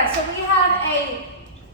guys, so we have a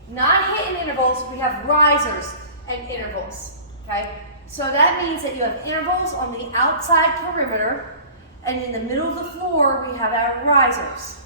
not hit in intervals, we have risers and intervals, okay? So that means that you have intervals on the outside perimeter, and in the middle of the floor, we have our risers.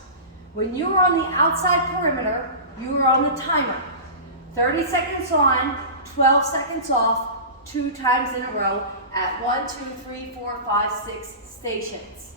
When you are on the outside perimeter, you are on the timer. 30 seconds on, 12 seconds off, 2 times in a row at 1, 2, 3, 4, 5, 6 stations,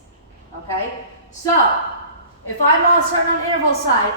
okay? So, if I'm starting on the interval side,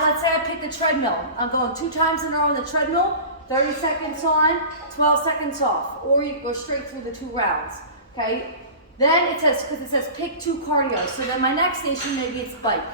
let's say I pick the treadmill. I'm going 2 times in a row on the treadmill, 30 seconds on, 12 seconds off, or you go straight through the 2 rounds, okay? Then it says, because it says pick 2 cardio, so then my next station, maybe it's bike.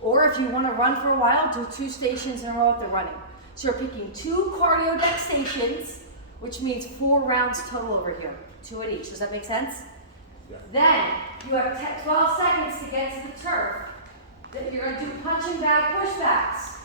Or if you want to run for a while, do 2 stations in a row if they're running. So you're picking 2 cardio deck stations, which means 4 rounds total over here, 2 at each. Does that make sense? Yeah. Then you have 12 seconds to get to the turf. Then you're going to do punching bag pushbacks.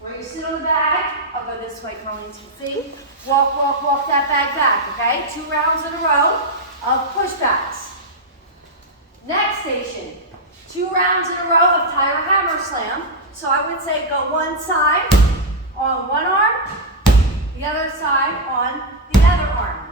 Where you sit on the bag, I'll go this way, Colleen, so you see. Walk, walk, walk that bag back, okay? 2 rounds in a row of pushbacks. Next station, 2 rounds in a row of tire hammer slam. So I would say go one side on one arm, the other side on the other arm.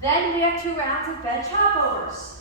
Then we have 2 rounds of bench hopovers.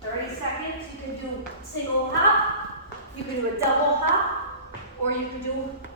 30 seconds, you can do single hop, you can do a double hop, or you can do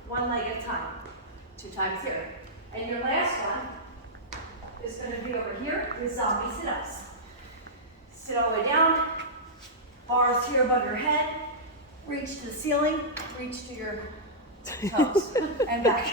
1 leg at a time, 2 times here. And your last one is going to be over here with zombie sit-ups. Sit all the way down, bars here above your head, reach to the ceiling, reach to your toes, and back.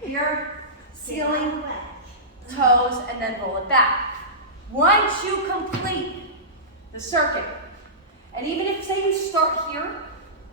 Here, ceiling, toes, and then roll it back. Once you complete the circuit, and even if, say you start here,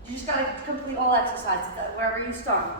you just gotta complete all exercises, wherever you start.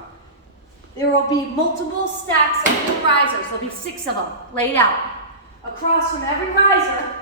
There will be multiple stacks of risers. There'll be 6 of them laid out. Across from every riser,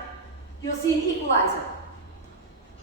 you'll see an equalizer.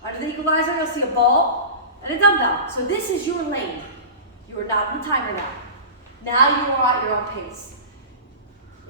Under the equalizer, you'll see a ball and a dumbbell. So this is your lane. You are not in the timer now. Now you are at your own pace.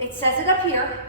It says it up here,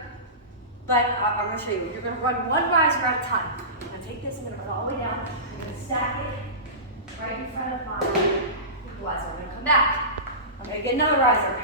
but I'm going to show you. You're going to run 1 riser at a time. I'm going to take this, I'm going to run all the way down. I'm going to stack it right in front of my equalizer. I'm going to come back. I'm going to get another riser.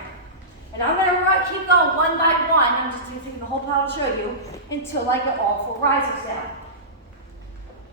And I'm going to keep going 1 by 1. I'm just going to take the whole pile to show you until I get all 4 risers down.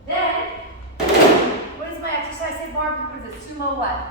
Then, what is my exercise say, Barb? What is it? Sumo what?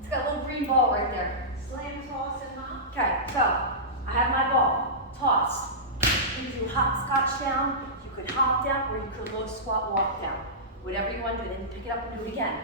It's got a little green ball right there. Slam, toss, and hop. Okay, so I have my ball. Toss. You can do hopscotch down, you could hop down, or you could low squat walk down. Whatever you want to do, then pick it up and do it again.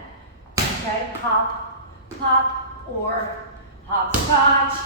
Okay, hop, pop, or hopscotch,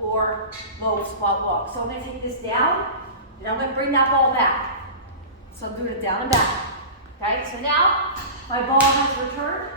or low squat walk. So I'm going to take this down, and I'm going to bring that ball back. So I'm doing it down and back. Okay, so now my ball has returned.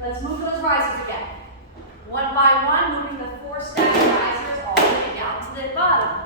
Let's move those risers again. 1 by 1, moving the 4 stacked risers all the way down to the bottom.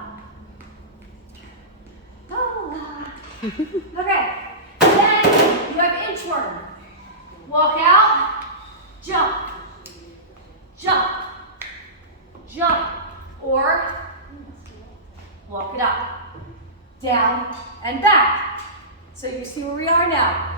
Oh. Okay, then you have inchworm. Walk out, jump, jump, jump, or walk it up, down, and back. So you see where we are now.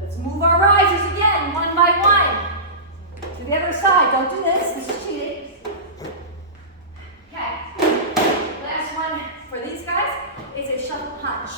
Let's move our risers again, 1 by 1. To the other side, don't do this, this is cheating. Okay, last one for these guys is a shuffle punch.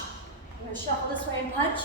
I'm gonna shuffle this way and punch.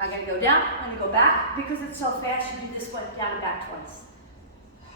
I'm gonna go down, I'm gonna go back. Because it's so fast, you do this one down and back twice.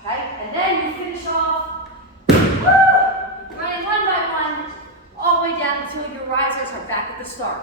Okay, and then you finish off, running 1 by 1, all the way down until your risers are back at the start.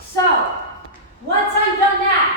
So, once I'm done that,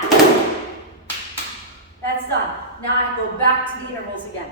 that's done. Now I go back to the intervals again.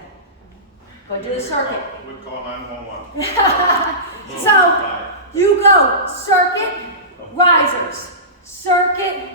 Go do the circuit. We call 911. So, you go circuit, risers, circuit,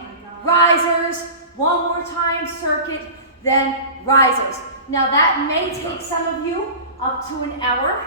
risers, 1 more time, circuit, then risers. Now that may take some of you up to an hour.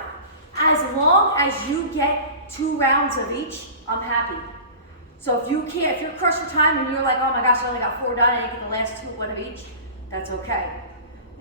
As long as you get 2 rounds of each, I'm happy. So if you can't, if you're crushed for time and you're like, oh my gosh, I only got 4 done and you get the last 2, 1 of each, that's okay.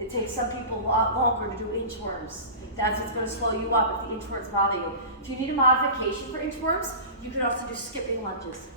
It takes some people a lot longer to do inchworms. That's what's going to slow you up if the inchworms bother you. If you need a modification for inchworms, you can also do skipping lunges.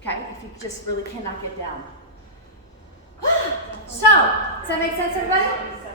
Okay, if you just really cannot get down. So, does that make sense, everybody?